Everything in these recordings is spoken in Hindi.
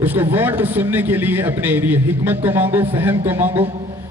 उसको वर्ड को सुनने के लिए अपने लिए हिकमत को मांगो, फहम को मांगो,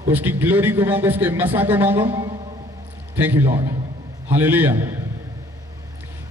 उसकी ग्लोरी को मांगो, उसके मसा को मांगो। Thank you Lord, hallelujah.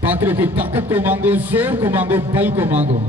पात्रों की ताकत को मांगो, जोर को मांगो, बल को मांगो।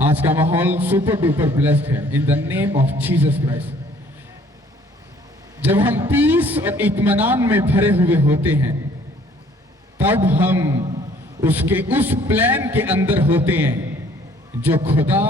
आज का माहौल सुपर डुपर ब्लेस्ड है in the name of Jesus Christ. जब हम पीस और इत्मीनान में भरे हुए होते हैं तब हम उसके उस प्लान के अंदर होते हैं जो खुदा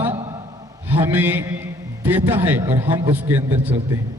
हमें देता है और हम उसके अंदर चलते हैं।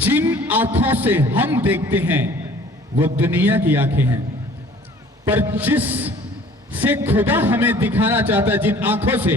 जिन आंखों से हम देखते हैं वो दुनिया की आंखें हैं, पर जिस से खुदा हमें दिखाना चाहता है, जिन आंखों से,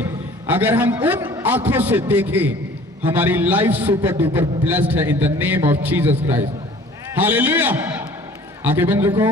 अगर हम उन आंखों से देखें, हमारी लाइफ सुपर डुपर ब्लेस्ड है in the name of Jesus Christ. Hallelujah. आंखें बंद रखो,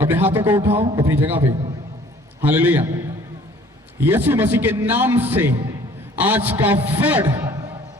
अपने हाथों को उठाओ अपनी जगह पे। हालेलुया। यीशु मसीह के नाम से आज का वर्ड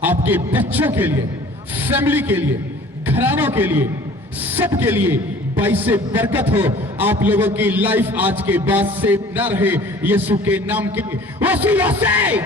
आपके बच्चों के लिए, फैमिली के लिए, घरानों के लिए, सबके लिए बाइसे बरकत हो। आप लोगों की लाइफ आज के बाद से न रहे यीशु के नाम के वसीले से।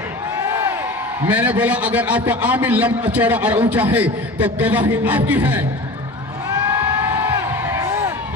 मैंने बोला अगर आपका आमीन लंबा चौड़ा और ऊंचा है तो गवाही आपकी है।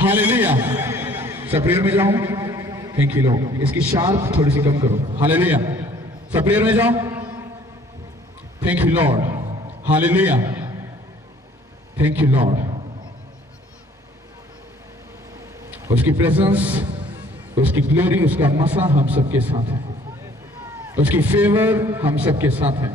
हालेलुया। सब प्रेयर में जाओ। Thank you Lord. इसकी शार्प थोड़ी सी कम करो। हालेलुया। सब प्रेयर में जाओ। Thank you Lord. Hallelujah. Thank you Lord. उसकी प्रेजेंस, उसकी ग्लोरी, उसका मसा हम सबके साथ है। उसकी फेवर हम सबके साथ है।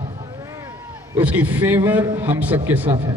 उसकी फेवर हम सबके साथ है।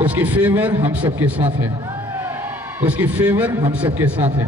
उसकी फेवर हम सबके साथ है। उसकी फेवर हम सबके साथ है।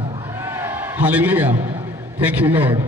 हालेलुया। Thank you Lord.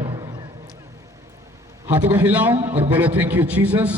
हाथों को हिलाओ और बोलो thank you Jesus,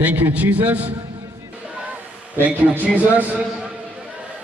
thank you Jesus, thank you Jesus,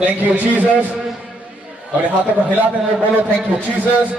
thank you Jesus. और हाथों को हिलाते हुए बोलो thank you Jesus,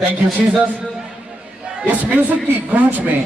thank you Jesus. इस म्यूजिक की गूंज में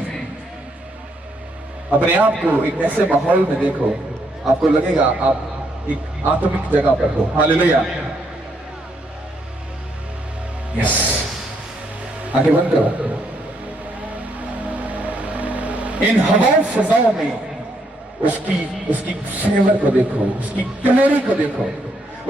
अपने आप को एक ऐसे माहौल में देखो, आपको लगेगा आप एक आत्मिक जगह पर हो। हालेलुया। यस। आगे बंद करो। इन हवाओं फिजाओं में उसकी फेवर को देखो, उसकी ग्लोरी को देखो,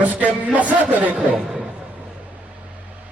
उसके मसा को देखो।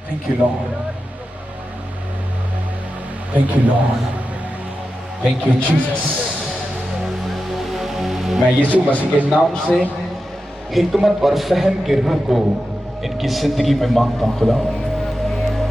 Thank you Lord, thank you Lord, thank you Jesus. मैं यीशु मसीह के नाम से हिकमत और फहम के रूह को इनकी जिंदगी में मांगता हूं खुदा,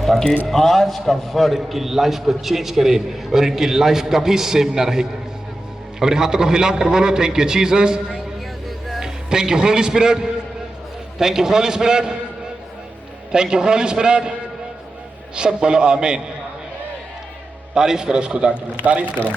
ताकि आज का वर्ड इनकी लाइफ को चेंज करे और इनकी लाइफ कभी सेम ना रहे। अपने हाथों को हिलाकर बोलो thank you Jesus, thank you Holi spirit, thank you Holi spirit, thank you Holi spirit. सब बोलो आमीन। तारीफ करो उस खुदा की, तारीफ करो।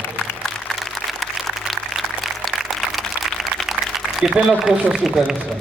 कितने लोग खुश हो उसकी प्रेजेंस में?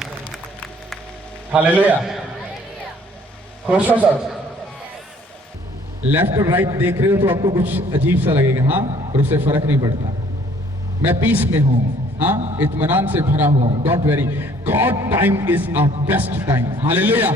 हालेलुया। खुश हो सब? लेफ्ट और राइट देख रहे हो तो आपको कुछ अजीब सा लगेगा, हाँ, और उससे फर्क नहीं पड़ता। मैं पीस में हूं, हाँ, इत्मीनान से भरा हुआ हूं। Don't worry, God time is our best time. Hallelujah,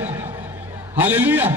hallelujah.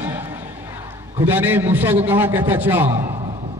खुदा ने मूसा को कहा, कहता जा,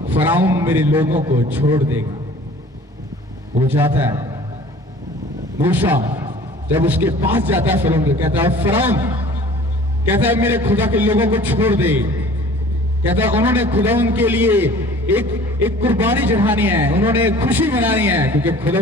फराउन मेरे लोगों को छोड़ देगा। वो जाता है, मूसा जब उसके पास जाता है फराउन को, कहता है फराउन, कहता है मेरे खुदा के लोगों को छोड़ दे। कहता है उन्होंने खुदा उनके लिए एक कुर्बानी चढ़ानी है, उन्होंने खुशी मनानी है, क्योंकि खुदा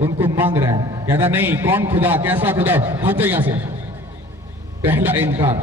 उनको मांग रहा है। कहता नहीं, कौन खुदा, कैसा खुदा, भाग यहां से। पहला इनकार।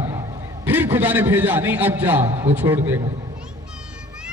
फिर खुदा ने भेजा, नहीं अब जा, वो छोड़ देगा।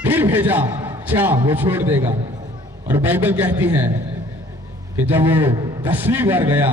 फिर भेजा, जा, वो छोड़ देगा। और बाइबल कहती है कि जब वो 10वीं बार गया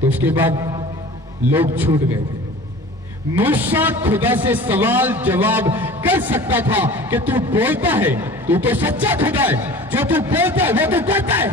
तो उसके बाद लोग छूट गए थे। मूसा खुदा से सवाल जवाब कर सकता था कि तू बोलता है, तू तो सच्चा खुदा है, जो तू बोलता है वो तू करता है,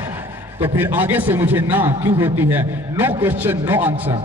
तो फिर आगे से मुझे ना क्यों होती है? No question no answer.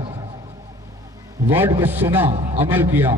Word को सुना, अमल किया,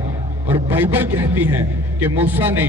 और बाइबल कहती है कि मूसा ने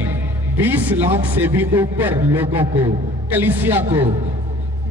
20 लाख से भी ऊपर लोगों को, कलीसिया को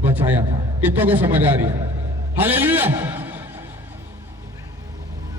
बचाया था। कितनों को समझ आ रही है? हालेलुया।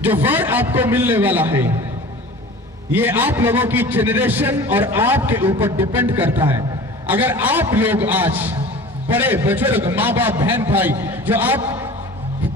जो वर्ड आपको मिलने वाला है ये आप लोगों की जनरेशन और आपके ऊपर डिपेंड करता है। अगर आप लोग आज बड़े बुजुर्ग, माँ बाप, बहन भाई, जो आप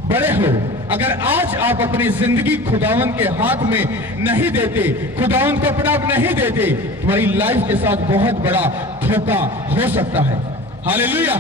बड़े हो, अगर आज आप अपनी जिंदगी खुदावंद के हाथ में नहीं देते, खुदावंद को अपना नहीं देते, तुम्हारी लाइफ के साथ बहुत बड़ा धोखा हो सकता है। हालेलुया।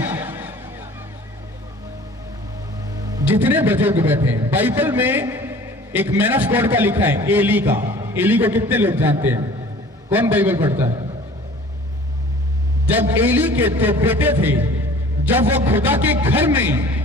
जितने बुजुर्ग बैठे हैं, बाइबल में एक मैन ऑफ गॉड का लिखा है, एली का। एली को कितने लोग जानते हैं? कौन बाइबल पढ़ता है? जब एली के 2 बेटे थे, जब वो खुदा के घर में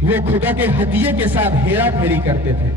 वो खुदा के हदिये के साथ हेरा फेरी करते थे,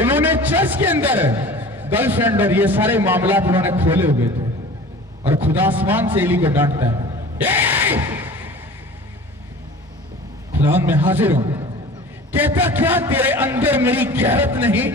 उन्होंने चर्च के अंदर गर्लफ्रेंड और ये सारे मामला उन्होंने खोले हुए थे, और खुदा आसमान से एली को डांटता है, खुदा मैं हाजिर हूं। कहता, क्या तेरे अंदर मेरी गैरत नहीं?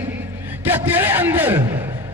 क्या तेरे अंदर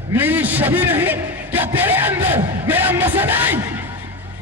मेरी छवि नहीं? क्या तेरे अंदर मेरा मसला नहीं?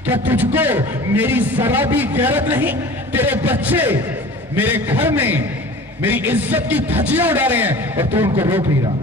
क्या तुझको मेरी जरा भी गैरत नहीं? तेरे बच्चे मेरे घर में मेरी इज्जत की धज्जियां उड़ा रहे हैं और तू उनको रोक नहीं रहा।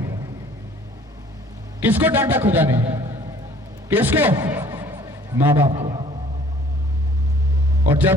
किसको डांटा खुदा ने? किसको? मां बाप को। और जब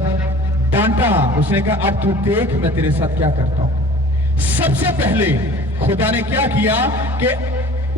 डांटा, उसने कहा अब तू देख मैं तेरे साथ क्या करता हूं। सबसे पहले खुदा ने क्या किया कि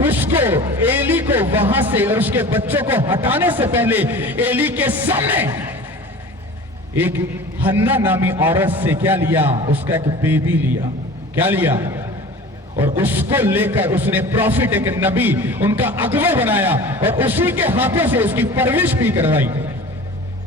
उसको, एली को वहां से और उसके बच्चों को हटाने से पहले एली के सामने एक हन्ना नामी औरत से क्या लिया? उसका एक बेबी लिया। क्या लिया? और उसको लेकर उसने प्रॉफिट, एक नबी, उनका अगवा बनाया और उसी के हाथों से उसकी परवरिश भी करवाई।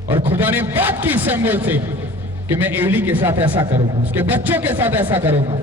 और खुदा ने बात की शमूएल से कि मैं एली के साथ ऐसा करूंगा, उसके बच्चों के साथ ऐसा करूंगा।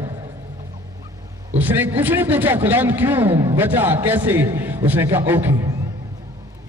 उसने कुछ नहीं पूछा, खुदा क्यों, वजह, कैसे? उसने कहा ओके।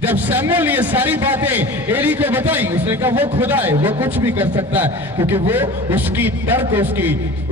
जब शमूएल ने ये सारी बातें एली को बताई, उसने कहा वो खुदा है, वो कुछ भी कर सकता है, क्योंकि वो उसकी डर को,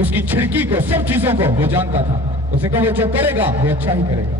उसकी छिड़की को, सब चीजों को वो जानता था। उसने कहा वो जो करेगा वो अच्छा ही करेगा।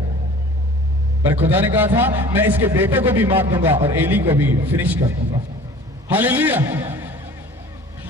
पर खुदा ने कहा था मैं इसके बेटे को भी मार दूंगा और एली को भी फिनिश कर दूंगा। हालेलुया।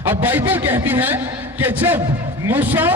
अब बाइबल कहती है कि जब मूसा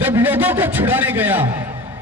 जब लोगों को छुड़ाने गया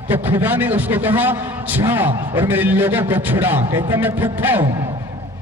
तो खुदा ने उसको कहा जा और मेरे लोगों को छुड़ा। कहता मैं थका हूं।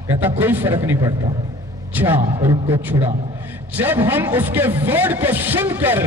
कहता कोई फर्क नहीं पड़ता, जा और उनको छुड़ा। जब हम उसके वर्ड को सुनकर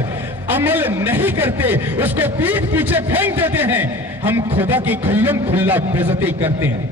अमल नहीं करते, उसको पीठ पीछे फेंक देते हैं, हम खुदा की खुल्लम खुल्ला बेइज्जती करते हैं।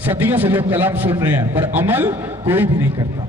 सदियों से लोग कलाम सुन रहे हैं पर अमल कोई भी नहीं करता।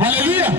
हालेलुया।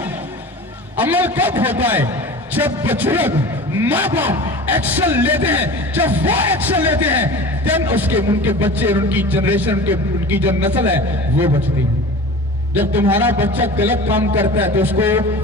अमल कब होता है? जब बुजुर्ग, माँ बाप एक्शन लेते हैं। जब वो एक्शन लेते हैं तब उनके बच्चे, उनकी जनरेशन, उनकी जो नस्ल है वो बचती है। जब तुम्हारा बच्चा गलत काम करता है तो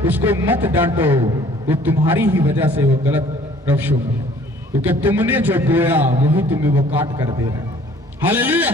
उसको मत डांटो, वो तुम्हारी ही वजह से वो गलत रवशों में है, क्योंकि तुमने जो बोया वही तुम्हें वो काट कर दे रहा है। हालेलुया।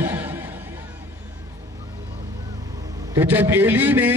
तो जब एली ने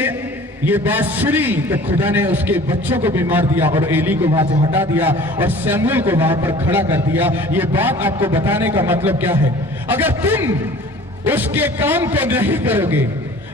ये बात सुनी तो खुदा ने उसके बच्चों को भी मार दिया और एली को वहां से हटा दिया और शमूएल को वहां पर खड़ा कर दिया। ये बात आपको बताने का मतलब क्या है? अगर तुम उसके काम को नहीं करोगे,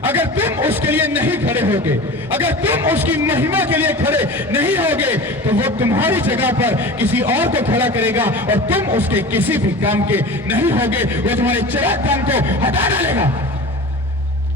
अगर तुम उसके लिए नहीं खड़े होगे, अगर तुम उसकी महिमा के लिए खड़े नहीं होगे, तो वो तुम्हारी जगह पर किसी और को खड़ा करेगा और तुम उसके किसी भी काम के नहीं होगे। वो तुम्हारे चराग काम को हटा डालेगा।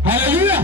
हालेलुया।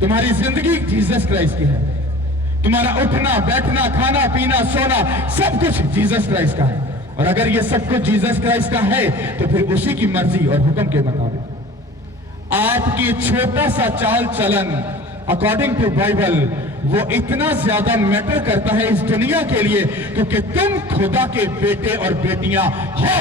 तुम्हारी जिंदगी जीसस क्राइस्ट की है। तुम्हारा उठना, बैठना, खाना, पीना, सोना सब कुछ जीसस क्राइस्ट का है। और अगर ये सब कुछ जीसस क्राइस्ट का है तो फिर उसी की मर्जी और हुक्म के मुताबिक आपकी छोटा सा चाल चलन अकॉर्डिंग टू बाइबल वो इतना ज्यादा मैटर करता है इस दुनिया के लिए, क्योंकि तुम खुदा के बेटे और बेटियां हो।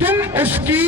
तुम उसकी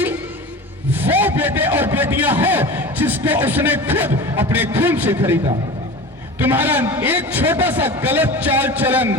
वो बेटे और बेटियां हो जिसको उसने खुद अपने खून से खरीदा। तुम्हारा एक छोटा सा गलत चाल चलन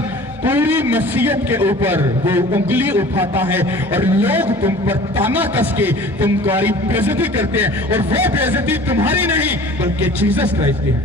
पूरी मसीहत के ऊपर वो उंगली उठाता है और लोग तुम पर ताना कस के तुम्हारी बेइज्जती करते हैं। और वो बेइज्जती तुम्हारी नहीं बल्कि जीसस क्राइस्ट की है।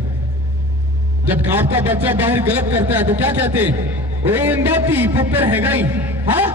जब आपका बच्चा बाहर गलत करता है तो क्या कहते हैं? ओ इंदाती पुत्र है गई, हाँ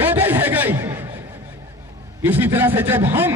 ओदई है गई। इसी तरह से जब हम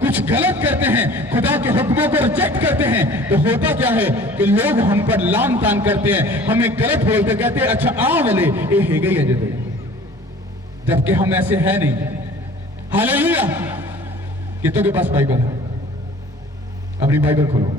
कुछ गलत करते हैं, खुदा के हुक्मों को रिजेक्ट करते हैं, तो होता क्या है कि लोग हम पर लान तान करते हैं, हमें गलत बोलते, कहते हैं अच्छा आ वाले ये है गई है, जबकि हम ऐसे है नहीं। हालेलुया। कितनों के पास बाइबल है? अपनी बाइबल खोलो,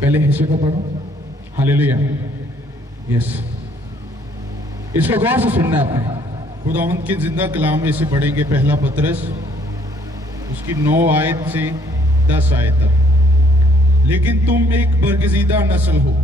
पहले हिस्से को पढ़ो। हालेलुया। यस, इसको गौर से सुनना है आपने। खुदावंद के जिंदा कलाम में से पढ़ेंगे पहला पतरस उसकी 9 आयत से 10 आयत तक। लेकिन तुम एक बरगजीदा नस्ल हो,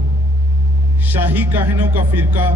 शाही काहिनों का फिरका,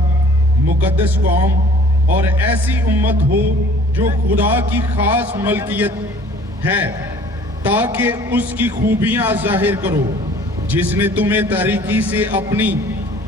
मुकद्दस कौम और ऐसी उम्मत हो जो खुदा की खास मलकियत है, ताकि उसकी खूबियां जाहिर करो, जिसने तुम्हें तारीकी से अपनी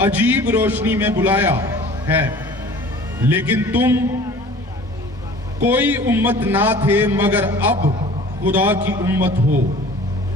अजीब रोशनी में बुलाया है। लेकिन तुम कोई उम्मत ना थे, मगर अब खुदा की उम्मत हो।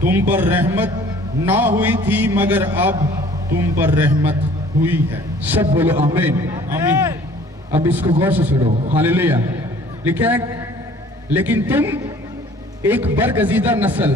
तुम पर रहमत ना हुई थी, मगर अब तुम पर रहमत हुई है। सब बोलो आमीन। आमीन। अब इसको गौर से सुनो। हालेलुया। लिखा है, लेकिन तुम एक बरगजीदा नस्ल,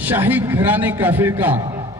शाही घराने का फिरका,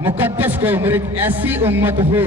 मुकद्दस कौम और एक ऐसी उम्मत हो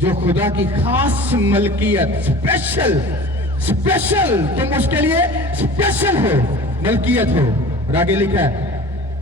जो खुदा की खास मलकियत, स्पेशल, तुम उसके लिए स्पेशल हो, मलकियत हो। और आगे लिखा है,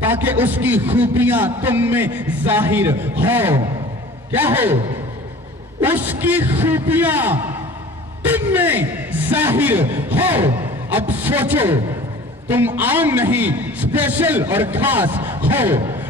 ताकि उसकी खूबियां तुम में जाहिर हो। क्या हो? उसकी खूबियां तुम में जाहिर हो। अब सोचो, तुम आम नहीं, स्पेशल और खास हो।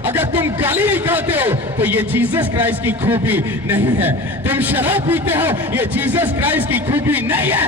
अगर तुम गाली निकालते हो तो ये जीसस क्राइस्ट की खूबी नहीं है। तुम शराब पीते हो, ये जीसस क्राइस्ट की खूबी नहीं है।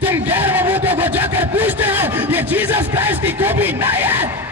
तुम गैर मौजूदों को जाकर पूछते हो, ये जीसस क्राइस्ट की खूबी नहीं है।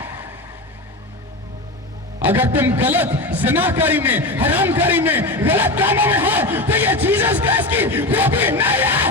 अगर तुम गलत ज़िनाकारी में, हरामकारी में, गलत कामों में हो तो ये जीसस क्राइस्ट की खूबी नहीं है।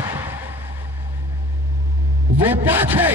वो पाक है,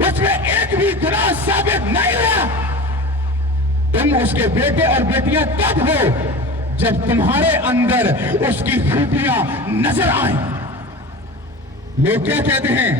उसमें एक भी गुनाह साबित नहीं हुआ। तुम उसके बेटे और बेटियां तब हो जब तुम्हारे अंदर उसकी खूबियां नजर आए। लोग क्या कहते हैं?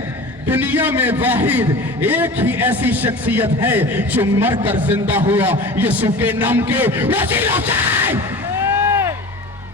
दुनिया में वाहिद एक ही ऐसी शख्सियत है जो मरकर जिंदा हुआ, यीशु के नाम के वसीला से।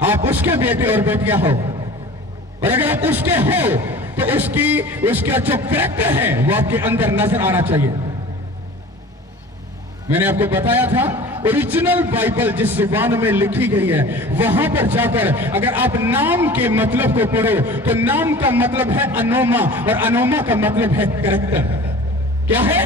आप उसके बेटे और बेटियां हो, और अगर आप उसके हो तो उसका जो कैरेक्टर है वो आपके अंदर नजर आना चाहिए। मैंने आपको बताया था, ओरिजिनल बाइबल जिस जुबान में लिखी गई है वहां पर जाकर अगर आप नाम के मतलब को पढ़ो तो नाम का मतलब है अनोमा, और अनोमा का मतलब है कैरेक्टर। क्या है?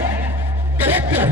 कैरेक्टर।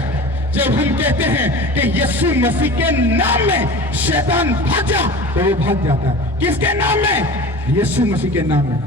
जब हम कहते हैं कि यीशु मसीह के नाम में शैतान भाग जा, तो वो भाग जाता है। किसके नाम में? यीशु मसीह के नाम में।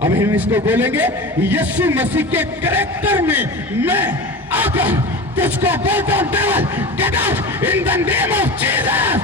अब हम इसको बोलेंगे, यीशु मसीह के कैरेक्टर में मैं आकर तुझको बोलता हूं, devil get out in the name of Jesus.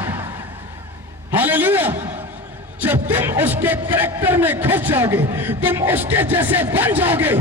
Hallelujah. जब तुम उसके कैरेक्टर में घुस जाओगे, तुम उसके जैसे बन जाओगे,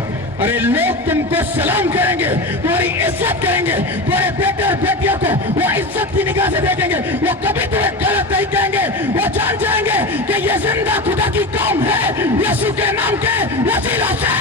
अरे लोग तुमको सलाम करेंगे, तुम्हारी इज्जत करेंगे, तुम्हारे बेटे और बेटियों को वो इज्जत की निगाह से देखेंगे। वो कभी तुम्हें गलत नहीं कहेंगे। वो जान जाएंगे कि ये जिंदा खुदा की कौम है, यीशु के नाम के वसीला से।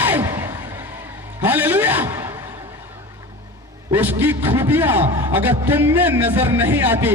हालेलुया। उसकी खूबियां अगर तुम में नजर नहीं आती,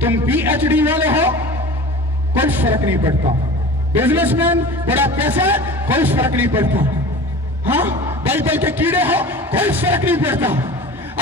तुम PhD वाले हो, कोई फर्क नहीं पड़ता। बिजनेसमैन, बड़ा पैसा, कोई फर्क नहीं पड़ता। हाँ, बाइबल के कीड़े हो, कोई फर्क नहीं पड़ता।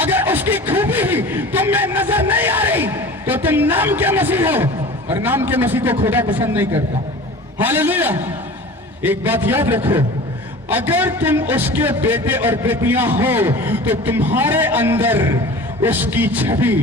अगर उसकी खूबी ही तुम में नजर नहीं आ रही तो तुम नाम के मसीह हो, और नाम के मसीह को खुदा पसंद नहीं करता। हालेलुया। एक बात याद रखो, अगर तुम उसके बेटे और बेटियां हो तो तुम्हारे अंदर उसकी छवि,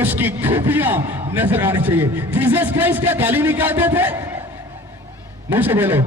उसकी खूबियां नजर आनी चाहिए। जीसस क्राइस्ट क्या गाली निकालते थे? मुंह से बोलो।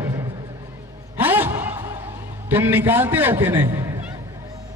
हाँ, तुम निकालते हो कि नहीं?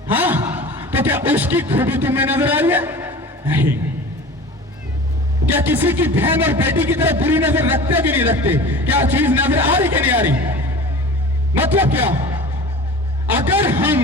हाँ, तो क्या उसकी खूबी तुम्हें नजर आ रही है? नहीं। क्या किसी की बहन और बेटी की तरफ बुरी नजर रखते कि नहीं रखते? क्या चीज नजर आ रही कि नहीं आ रही? मतलब क्या? अगर हम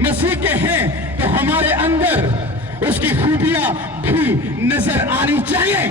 मसीह के हैं तो हमारे अंदर उसकी खूबियां भी नजर आनी चाहिए।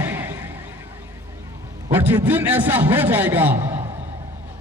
और जिस दिन ऐसा हो जाएगा,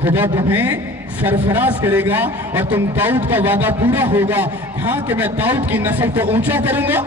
खुदा तुम्हें सरफराज करेगा और तुम दाऊद का वादा पूरा होगा। हाँ, कि मैं दाऊद की नस्ल को ऊंचा करूंगा,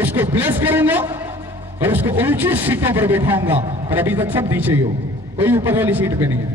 उसको ब्लेस करूंगा और उसको ऊंची सीटों पर बैठाऊंगा। और अभी तक सब नीचे ही हो, कोई ऊपर वाली सीट पे नहीं है।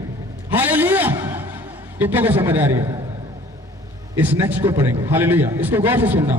हालेलुया। कितनों को समझ आ रही है? इस नेक्स्ट को पढ़ेंगे। हालेलुया, इसको गौर से सुनना।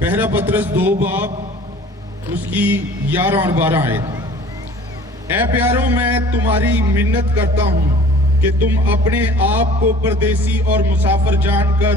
पहला पतरस 2 बाब उसकी 11 और 12 आयत। ऐ प्यारों, मैं तुम्हारी मिन्नत करता हूं कि तुम अपने आप को परदेसी और मुसाफिर जानकर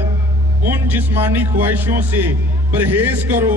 उन जिस्मानी ख्वाहिशों से परहेज करो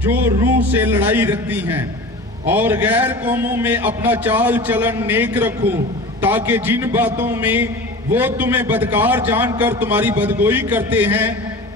जो रूह से लड़ाई रखती हैं, और गैर कौमों में अपना चाल चलन नेक रखो, ताकि जिन बातों में वो तुम्हें बदकार जानकर तुम्हारी बदगोई करते हैं,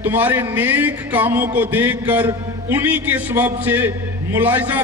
तुम्हारे नेक कामों को देखकर उन्हीं के सबब से मुलायजा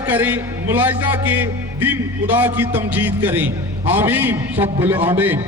के दिन खुदा की तमजीद करें। आमीन। सब बोलो आमीन।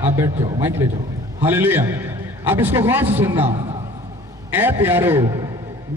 आप बैठ जाओ, माइक ले जाओ। हालेलुया। अब इसको गौर से सुनना। ऐ प्यारो,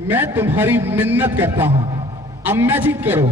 मैं तुम्हारी मिन्नत करता हूं। इमेजिन करो,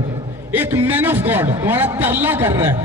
एक मैन ऑफ गॉड तुम्हारा तरला कर रहा है,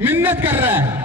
मिन्नत कर रहा है,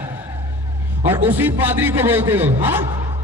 और उसी पादरी को बोलते हो, हाँ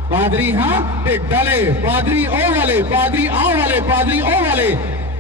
पादरी, हाँ ते डले पादरी ओ वाले, पादरी आओ वाले, पादरी ओ वाले।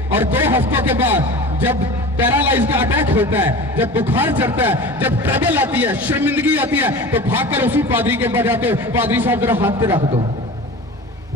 और 2 हफ्तों के बाद जब पैरालाइज का अटैक होता है, जब बुखार चढ़ता है, जब ट्रबल आती है, शर्मिंदगी आती है, तो भागकर उसी पादरी के पास जाते हो, पादरी साहब जरा हाथ पे रख दो।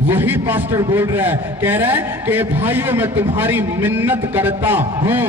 वही पास्टर बोल रहा है, कह रहा है कि भाइयों मैं तुम्हारी मिन्नत करता हूं।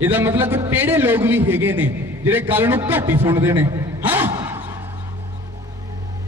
इसका मतलब तो टेढ़े लोग भी हैगे ने जिहड़े गल नूं घट ही सुनदे ने। हाँ,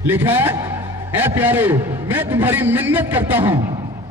लिखा है, ऐ प्यारो, मैं तुम्हारी मिन्नत करता हूं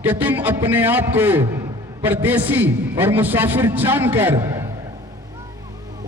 कि तुम अपने आप को परदेसी और मुसाफिर जानकर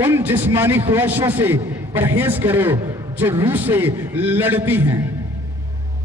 उन जिस्मानी ख्वाहिशों से परहेज करो जो रूह से लड़ती हैं।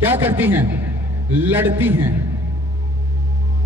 क्या करती हैं? लड़ती हैं।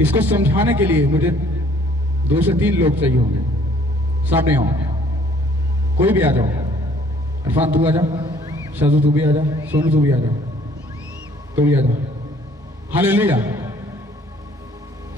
इसको समझाने के लिए मुझे 2 से 3 लोग चाहिए होंगे। सामने आओ, कोई भी आ जाओ। इरफान तू आ जा, शाजू तू भी आ जा, सोनू तू भी आ जा, तू भी आ जा। हालेलुया।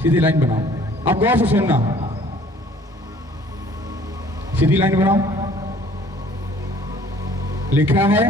सीधी लाइन बनाओ। अब गौर से सुनना, सीधी लाइन बनाओ। लिखा है,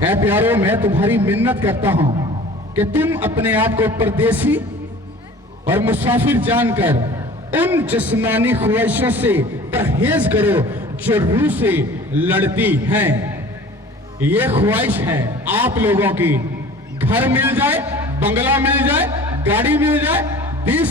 ऐ प्यारो, मैं तुम्हारी मिन्नत करता हूं कि तुम अपने आप को परदेसी और मुसाफिर जानकर उन जिस्मानी ख्वाहिशों से परहेज करो जो रूह से लड़ती हैं। ये ख्वाहिश है आप लोगों की, घर मिल जाए, बंगला मिल जाए, गाड़ी मिल जाए, दिस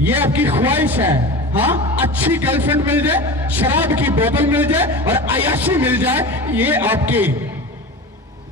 ये आपकी ख्वाहिश है। हाँ, अच्छी गर्लफ्रेंड मिल जाए, शराब की बोतल मिल जाए और अयाशी मिल जाए, ये आपके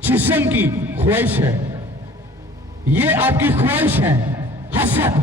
जिस्म की ख्वाहिश है। ये आपकी ख्वाहिश है। हसद,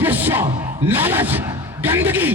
गुस्सा, लालच, गंदगी,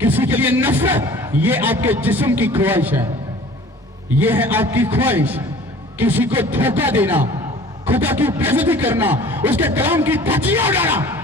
किसी के लिए नफरत, ये आपके जिस्म की ख्वाहिश है। ये है आपकी ख्वाहिश। किसी को धोखा देना, खुदा की बेइज्जती करना, उसके कलाम की धज्जियां उड़ाना,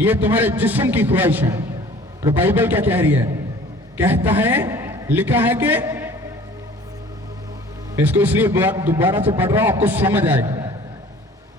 ये तुम्हारे जिस्म की ख्वाहिश है। और बाइबल क्या कह रही है? कहता है, लिखा है कि, इसको इसलिए दोबारा से पढ़ रहा हूं आपको समझ आए।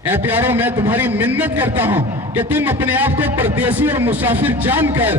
ऐ प्यारो, मैं तुम्हारी मिन्नत करता हूं कि तुम अपने आप को परदेसी और मुसाफिर जानकर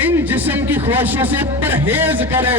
इन जिस्म की ख्वाहिशों से परहेज करो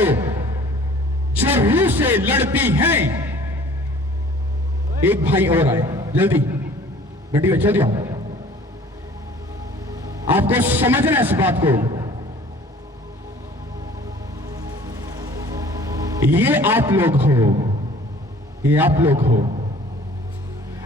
जो रूह से लड़ती हैं। एक भाई और आए, जल्दी गड्डी में चल जाओ। आपको समझना इस बात को। ये आप लोग हो, ये आप लोग हो।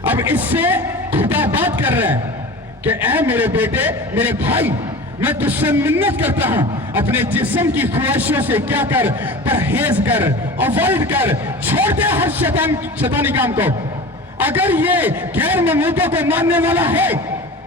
अब इससे खुदा बात कर रहा है कि ऐ मेरे बेटे, मेरे भाई, मैं तुझसे मिन्नत करता हूं, अपने जिस्म की ख्वाहिशों से क्या कर, परहेज कर, अवॉइड कर, छोड़ दे हर शैतानी काम को। अगर ये गैर ममूदों को मानने वाला है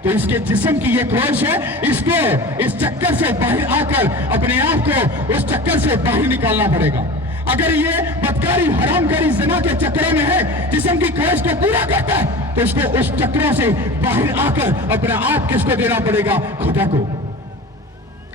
तो इसके जिस्म की ये ख्वाहिश है, इसको इस चक्कर से बाहर आकर अपने आप को उस चक्कर से बाहर निकालना पड़ेगा। अगर ये बदकारी, हरामकारी, ज़िना के चक्करों में है, जिस्म की ख्वाहिश को पूरा करता है, तो इसको उस चक्करों से बाहर आकर अपना आप किसको देना पड़ेगा? खुदा को।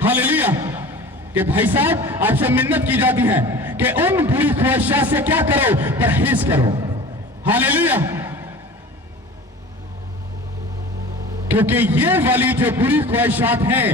हालेलुया। कि भाई साहब, आपसे मिन्नत की जाती है कि उन बुरी ख्वाहिशात से क्या करो? परहेज करो। हालेलुया। क्योंकि ये वाली जो बुरी ख्वाहिशात हैं,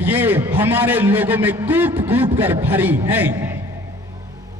ये हमारे लोगों में कूट कूट कर भरी हैं।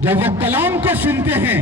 जब वो कलाम को सुनते हैं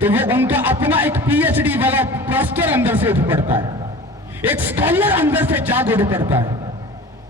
तो वो उनका अपना एक पीएचडी वाला प्रोफेसर अंदर से उठ पड़ता है, एक स्कॉलर अंदर से जाग उठ पड़ता है।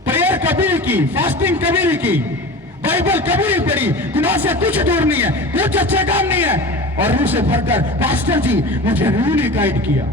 प्रेयर कभी नहीं की, फास्टिंग कभी नहीं की, बाइबल कभी नहीं पढ़ी, गुनाह से कुछ दूर नहीं है, कुछ अच्छा काम नहीं है, और रूह से भरकर पास्टर जी मुझे रूह ने गाइड किया।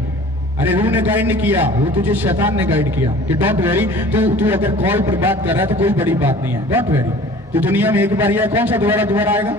अरे रूह ने गाइड नहीं किया, वो तुझे शैतान ने गाइड किया कि डोंट वेरी, तू अगर कॉल पर बात कर रहा है तो कोई बड़ी बात नहीं है, डोंट वेरी, तो दुनिया में एक बार यह कौन सा दोबारा आएगा।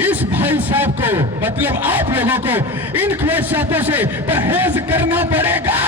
इस भाई साहब को, मतलब आप लोगों को इन ख्वाहिशातों से परहेज करना पड़ेगा,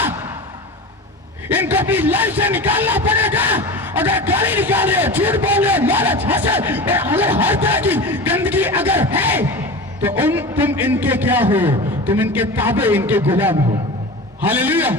इनको अपनी लाइफ से निकालना पड़ेगा। अगर गाली निकाल रहे हो, झूठ बोल रहे हो, लालच, हसद, अगर हर तरह की गंदगी अगर है तो तुम इनके क्या हो, तुम इनके ताबे, इनके गुलाम हो। हालेलुया।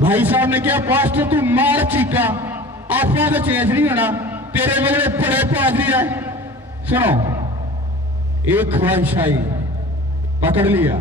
भाई साहब ने क्या, पास्टर तू मार चीका, आपका तो चेंज नहीं होना, तेरे बगले बड़े पादरी है। सुनो, एक ख्वाहिश आई, पकड़ लिया,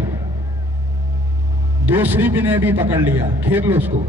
दूसरी भी ने भी पकड़ लिया, घेर लो उसको।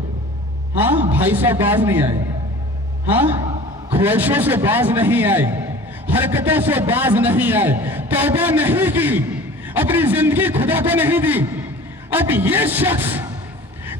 हाँ, भाई साहब बाज नहीं आए, हाँ, ख्वाहिशों से बाज नहीं आए, हरकतों से बाज नहीं आए, तौबा नहीं की, अपनी जिंदगी खुदा को नहीं दी। अब ये शख्स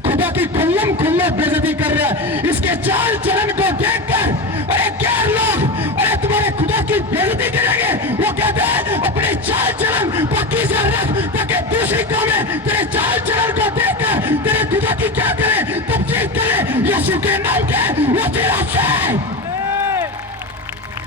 खुदा की खुल्लम खुल्ला बेइज्जती कर रहा है। इसके चाल चलन को देखकर अरे क्या लोग अरे तुम्हारे खुदा की बेइज्जती करेंगे। वो कहते हैं अपने चाल चलन पाकीज़ा रख, ताकि दूसरी कौमें तेरे चाल चलन को देखकर तेरे खुदा की क्या करे, तब्दील करे। यीशु के नाम के वो तेरा है।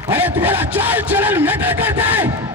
अरे तुम्हारा चाल चलन मैटर करता है।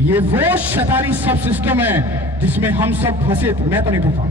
ये वो शैतानी सब सिस्टम है जिसमें हम सब फंसे थे। मैं तो नहीं फंसा,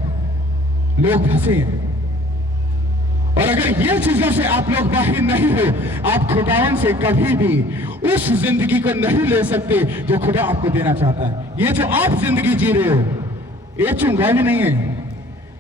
लोग फंसे हैं। और अगर ये चीजों से आप लोग बाहर नहीं हो, आप खुदावन से कभी भी उस जिंदगी को नहीं ले सकते जो खुदा आपको देना चाहता है। ये जो आप जिंदगी जी रहे हो, ये चुंगाई नहीं है,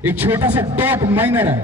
एक छोटा सा डॉट माइनर है।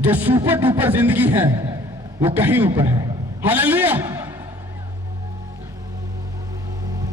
जो सुपर डुपर जिंदगी है वो कहीं ऊपर है। हालेलुया।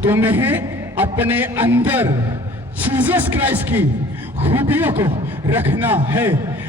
तुम्हें अपने अंदर जीसस क्राइस्ट की खूबियों को रखना है।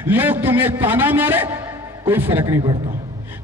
लोग तुम्हें ताना मारे, कोई फर्क नहीं पड़ता।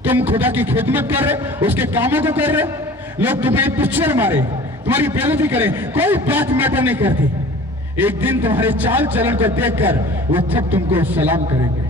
तुम खुदा की खिदमत कर रहे, उसके कामों को कर रहे। लोग तुम्हें पिक्चर मारे, तुम्हारी बेइज्जती करें, कोई बात मैटर नहीं करती। एक दिन तुम्हारे चाल चलन को देखकर वो सब तुमको सलाम करेंगे।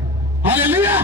हालेलुया।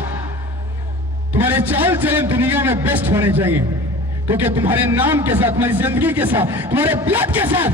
तुम्हारे चाल चलन दुनिया में बेस्ट होने चाहिए, क्योंकि तुम्हारे नाम के साथ, तुम्हारी जिंदगी के साथ, तुम्हारे ब्लड के साथ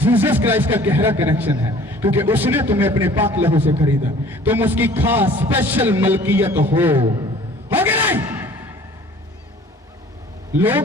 जीसस क्राइस्ट का गहरा कनेक्शन है, क्योंकि उसने तुम्हें अपने पाक लहू से खरीदा। तुम उसकी खास स्पेशल मलकियत हो कि नहीं। लोग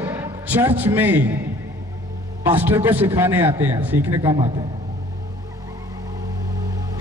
चर्च में पास्टर को सिखाने आते हैं, सीखने कम आते हैं।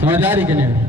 समझ आ रही कि नहीं?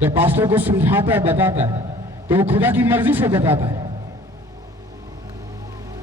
जब पास्टर को समझाता है, बताता है, तो वो खुदा की मर्जी से बताता है।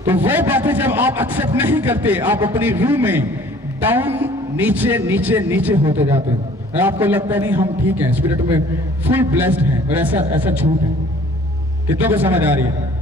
तो वो बातें जब आप एक्सेप्ट नहीं करते, आप अपनी रूह में डाउन, नीचे नीचे नीचे होते जाते हैं, और आपको लगता नहीं हम ठीक हैं, स्पिरिट में फुल ब्लेस्ड हैं, और ऐसा झूठ है। कितनों को समझ आ रही है?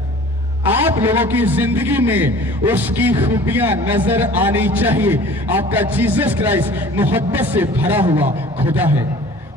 आप लोगों की जिंदगी में उसकी खूबियां नजर आनी चाहिए। आपका जीसस क्राइस्ट मोहब्बत से भरा हुआ खुदा है।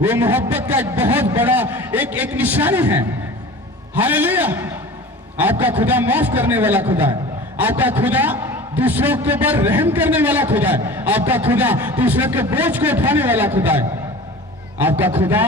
वो मोहब्बत का एक बहुत बड़ा एक निशानी है। हालेलुया। आपका खुदा माफ करने वाला खुदा है। आपका खुदा दूसरों के ऊपर रहम करने वाला खुदा है। आपका खुदा दूसरों के बोझ को उठाने वाला खुदा है। आपका खुदा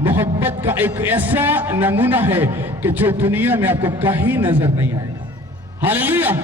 मोहब्बत का एक ऐसा नमूना है कि जो दुनिया में आपको कहीं नजर नहीं आएगा। हालेलुया।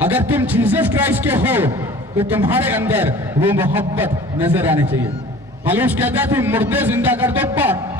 अगर तुम जीसस क्राइस्ट के हो तो तुम्हारे अंदर वो मोहब्बत नजर आनी चाहिए। पौलुस कहता है, तुम मुर्दे जिंदा कर दो,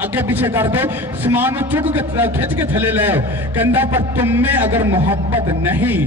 आगे पीछे कर दो, सामान चुक के खिंच के थले ले आओ कंधा पर। तुम में अगर मोहब्बत नहीं,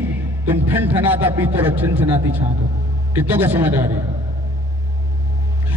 तुम ठनठनाता पीते और छनछनाती छात हो। कितनों को समझ आ रही है?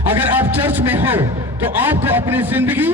अगर आप चर्च में हो तो आपको अपनी जिंदगी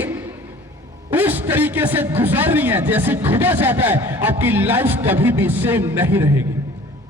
उस तरीके से गुजारनी है जैसे खुदा चाहता है। आपकी लाइफ कभी भी सेम नहीं रहेगी।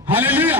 हालेलुया।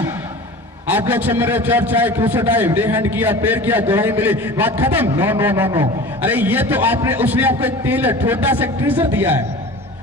आप लोग समझ रहे, चर्च आए, क्रूसेट आए, डे हैंड किया, प्रेयर किया, गवाही मिली, बात खत्म। No no no no. अरे ये तो उसने आपको एक टेलर, छोटा सा ट्रीजर दिया है।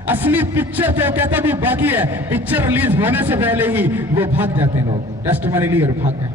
असली पिक्चर तो कहता भी बाकी है। पिक्चर रिलीज होने से पहले ही वो भाग जाते हैं लोग, टेस्टमनी लिए और भाग गए।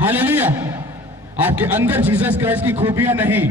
हालेलुया। आपके अंदर जीसस क्राइस्ट की खूबियां नहीं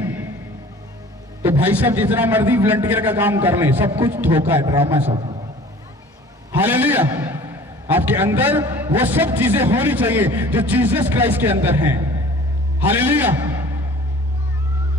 तो भाई साहब जितना मर्जी वॉलंटियर का काम कर लें, सब कुछ धोखा है, ड्रामा सब। हालेलुया। आपके अंदर वो सब चीजें होनी चाहिए जो जीसस क्राइस्ट के अंदर हैं। हालेलुया।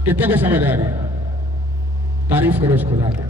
कितने को समझ आ रही है? तारीफ करो उस खुदा की।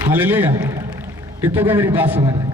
हालेलुया। कितनों को मेरी बात समझ रहे?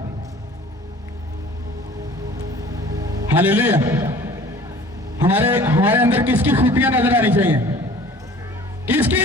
हालेलुया। हमारे हमारे अंदर किसकी खूबियां नजर आनी चाहिए? किसकी?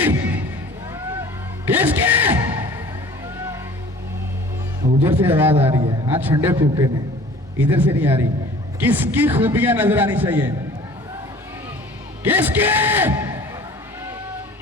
किसकी? उधर से आवाज आ रही है, हाँ ठंडे फूके ने, इधर से नहीं आ रही। किसकी खूबियां नजर आनी चाहिए? किसकी?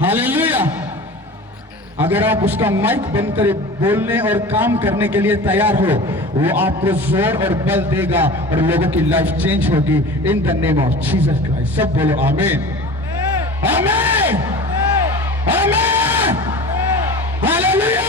हालेलुया। अगर आप उसका माइक बंद कर बोलने और काम करने के लिए तैयार हो, वो आपको जोर और बल देगा और लोगों की लाइफ चेंज होगी in the name of Jesus Christ. सब बोलो आमीन, आमीन, आमीन, हालेलुया,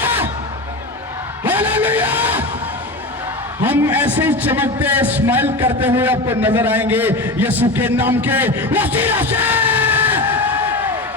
हालेलुया। हम ऐसे ही चमकते स्माइल करते हुए आपको नजर आएंगे यीशु के नाम के वसीला से।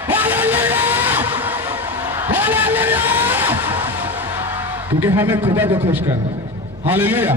Hallelujah, hallelujah. क्योंकि हमें खुदा को खुश करना है। हालेलुया।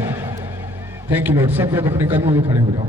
Thank you Lord. सब लोग अपने कदमों में खड़े हो जाओ।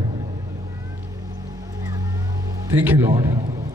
Thank you Lord.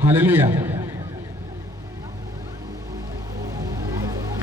हालेलुया।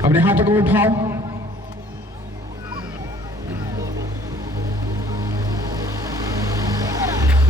अपने हाथों को उठाओ।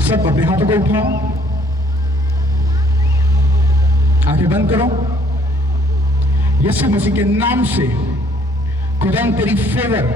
सब अपने हाथों को उठाओ। आंखें बंद करो। यीशु मसीह के नाम से खुदा तेरी फेवर,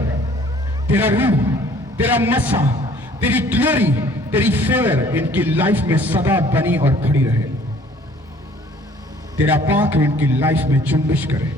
तेरा रूह, तेरा मसा, तेरी ग्लोरी, तेरी फेवर इनकी लाइफ में सदा बनी और खड़ी रहे। तेरा पाक इनकी लाइफ में जुम्बिश करे,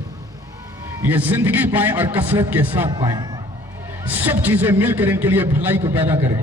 ये जिंदगी पाए और कसरत के साथ पाए। सब चीजें मिलकर इनके लिए भलाई को पैदा करें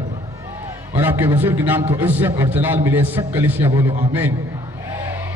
और आपके बुजुर्ग नाम को इज्जत और जलाल मिले। सब कलीसिया बोलो आमीन,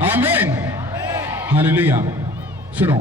आमीन, हालेलुया। सुनो,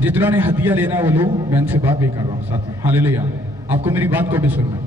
जितना ने हदिया लेना वो लोग, मैं इनसे बात भी कर रहा हूं साथ में। हालेलुया। आपको मेरी बात को भी सुनना।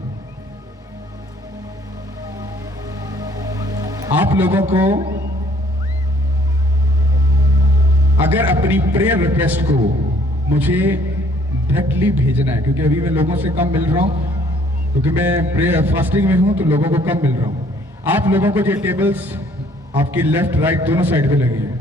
आप लोगों को अगर अपनी प्रेयर रिक्वेस्ट को मुझे डायरेक्टली भेजना है, क्योंकि अभी मैं लोगों से कम मिल रहा हूं, क्योंकि मैं प्रेयर फास्टिंग में हूं तो लोगों को कम मिल रहा हूं। आप लोगों को जो टेबल्स आपकी लेफ्ट राइट दोनों साइड पे लगी है,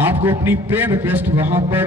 आपको अपनी प्रेयर रिक्वेस्ट वहां पर,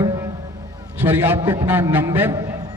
सॉरी, आपको अपना नंबर,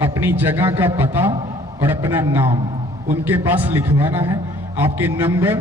अपनी जगह का पता और अपना नाम उनके पास लिखवाना है। आपके नंबर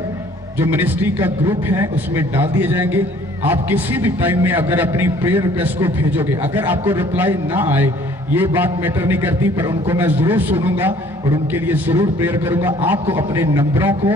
जो मिनिस्ट्री का ग्रुप है उसमें डाल दिए जाएंगे। आप किसी भी टाइम में अगर अपनी प्रेयर रिक्वेस्ट को भेजोगे, अगर आपको रिप्लाई ना आए, ये बात मैटर नहीं करती, पर उनको मैं जरूर सुनूंगा और उनके लिए जरूर प्रेयर करूंगा। आपको अपने नंबरों को,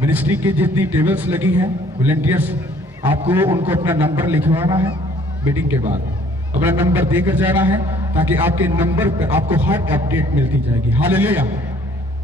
मिनिस्ट्री की जितनी टेबल्स लगी हैं, वॉलंटियर्स, आपको उनको अपना नंबर लिखवाना है। मीटिंग के बाद अपना नंबर देकर जाना है ताकि आपके नंबर पर आपको हर अपडेट मिलती जाएगी। हालेलुया।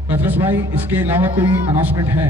पतरस भाई, इसके अलावा कोई अनाउंसमेंट है?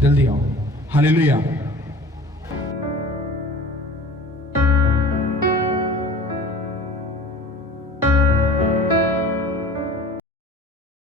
जल्दी आओ। हालेलुया।